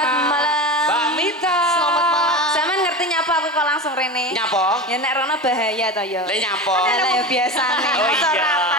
Selamat malam. Mbak Mita. Selamat malam. Sampean ngerti nyapa aku kok langsung rene? Nyapa? Ya nek rono bahaya to ya. Lah nyapa? Lah ya biasane. Oh Masa iya. ora apa.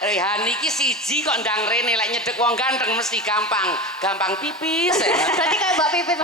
Rehan iki siji kok ndang rene lek nyedek wong ganteng mesti gampang. Gampang pipis. Berarti kayak Mbak Pipit.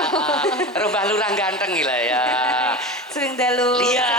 Rembah lurah ganteng iki lah ya. Sering dalu. Iya.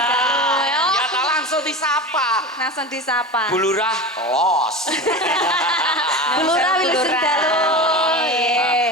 Ya. Ya ta langsung disapa. Langsung disapa. Bu Lurah los. Bu Lurah sering dalu.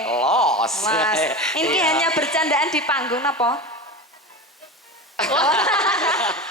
Los. Mas, ini Iya. hanya bercandaan di panggung apa?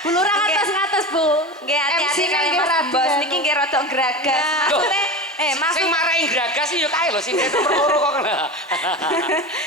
Bu Lurah ngatas-ngatas, Bu. Nggih hati-hati MC-nya kali nggih Mas rapi Bos ya, niki Bu. nggih rada gragas. Loh, Maksudnya Sing maksud marahin gragas sih yo kae lho sing nomor loro kok.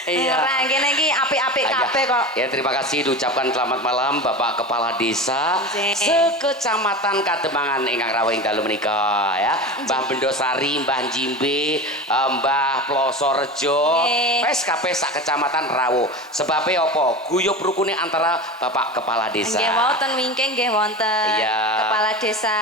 ora kene iki apik-apik kabeh kok. Ya terima kasih diucapkan selamat malam Bapak Kepala Desa Nggih. Sekecamatan Kademangan ingkang rawuh ing dalu menika ya. Mbah Bendosari, Mbah Jimbe, Mbah Plosorejo, Nggih. wis kabeh sak kecamatan rawuh. Sebabe apa? Guyub rukune antara Bapak Kepala Desa. Nggih wonten wingking nggih wonten. Iya. Kepala Desa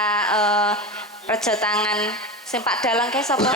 Rejo Tangan sing Pak Dalang kae sapa?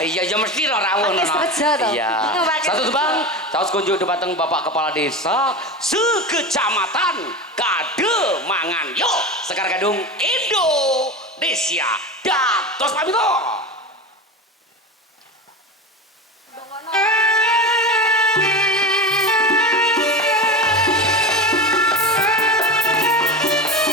Iya ya mesti ora rawuh Pakai Rejo to. Iya. Pakai Satu Rejo. tebang, saus kunjuk dumateng Bapak Kepala Desa Sekecamatan Kademangan. Yo, Sekar Gadung Indonesia. Dados pamito.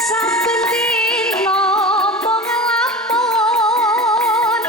Saben dina mung ngelamun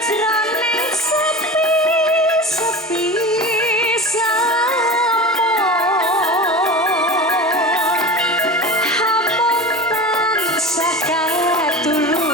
jroning sepi samun hamung tansah katulu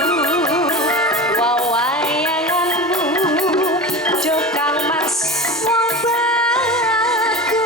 wawayanganmu jo kang mas wong bagus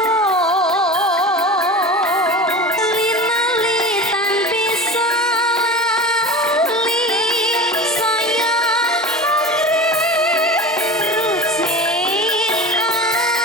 linalitan bisa lali saya rucin ati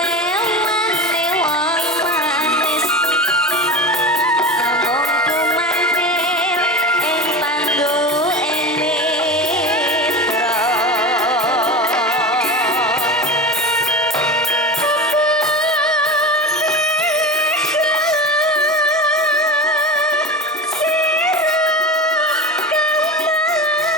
lelewane wong manis amungku mantil ing pandu ing netra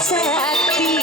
Sakti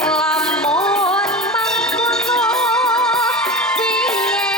lamun mangkono piye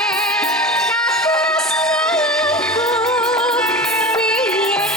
katresnaku piye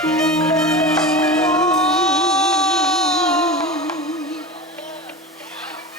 katresnaku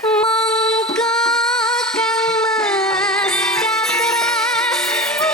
mangka kang mas katresnaku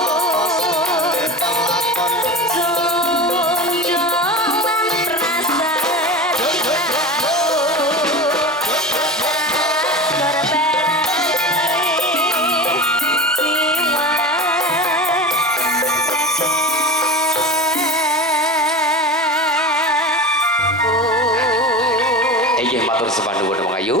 Matur sembah nuwun Wong Ayu.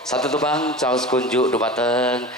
Satu tebang caos kunjuk dumateng